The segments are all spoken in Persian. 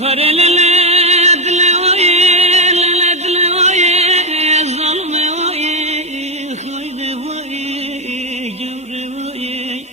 هر للد لوي للد لوي ظلم وي خيد وي جور وي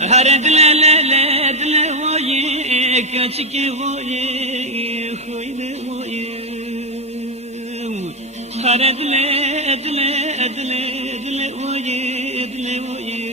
هر للد لوي كشك وي خيد وي هر للد للد وي وي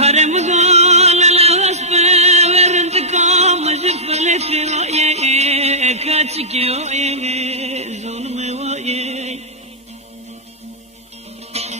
هرم قال الأسباب ورنتكام زفلت ويا كاتك ويا ظلم ويا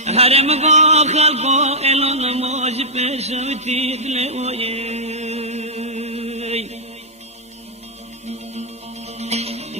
هرم قال خلقو إلون موج بشوتي دلويا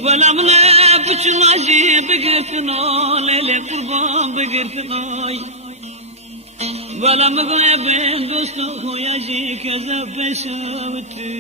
ولا ملا بشلاجي بقرتنا ليلة قربان بقرتنا ولا مغايا بين دوستو خويا جي كذا بشوتي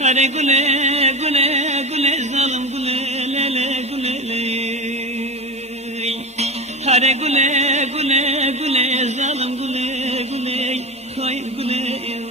هري قولي قولي قولي ظالم قولي ليلي قولي لي هري قولي قولي قولي ظالم قولي قولي خير قولي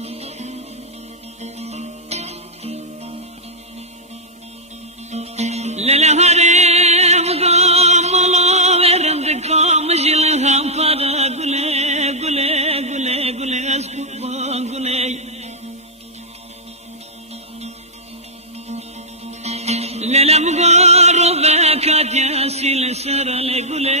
ياسين سر لي قولي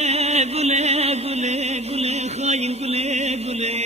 قولي قولي قولي خاين قولي قولي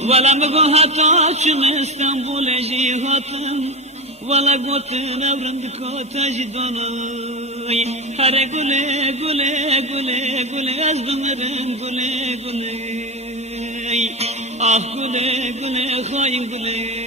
ولا مقهتا شم اسطنبول جي هاتن ولا قوت نورندكو تجدوني هر قولي قولي قولي قولي ازبمرن قولي قولي قولي قولي خاين قولي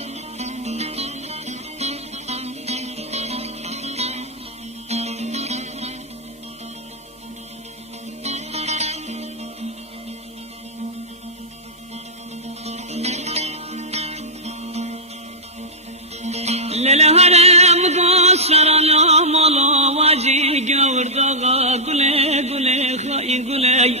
للهرم قصر الأمل واجي قور دغا قولي قولي خاين قولي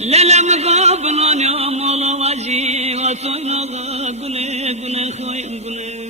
للمقابل يوم واجي وطنغا قولي قولي خاين قولي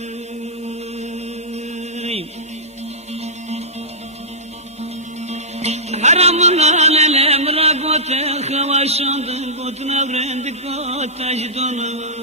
حرم الله للمرا قوت خواشان قوت نورند قوت تجدوني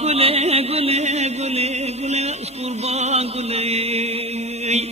قولي قولي قولي قولي قربان قولي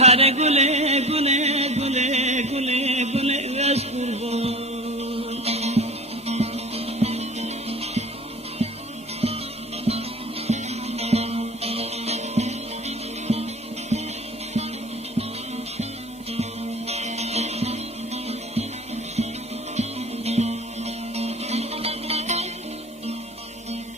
هر قولي قولي قولي قولي قولي قربان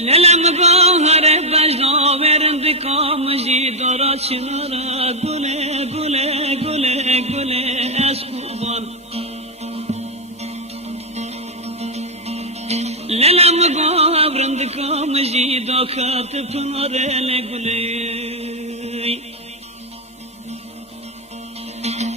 للم قوهر بجنا ورندكام جي دارا شنارا قولي قولي قولي قولي اسقوبان للم قوهر ورندكام جي داخات فناري قولي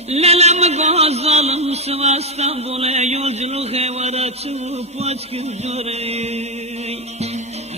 للم قوه ظالم سوا اسطنبول يولجلو خيوارا چوب پاچ جوري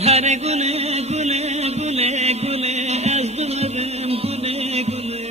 هر گله گله گله گله از دلم گله گله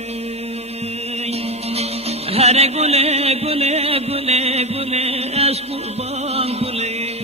هر گله گله گله گله از قربان گله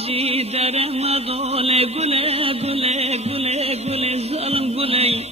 واجی در مدال گله گله گله گله ظالم گله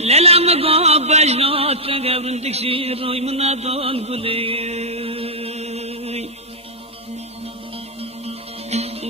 للم گا بجنات قبرن تکشیر روی منادال گله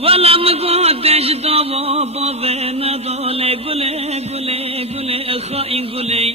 ولم گا دجدا و باوه ندال گله گله گله خائن گله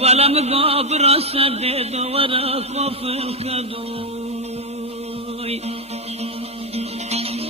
ولم گا برسد دورا خوف الخدوی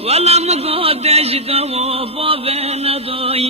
ولم گا دجدا و باوه ندای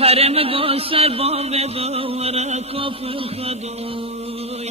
حرم گو سر باوه دورا خوف الخدوی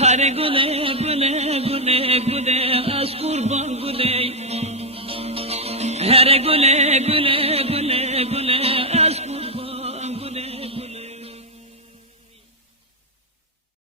هر گله گله گله گله از قربان گله هر گله گله گله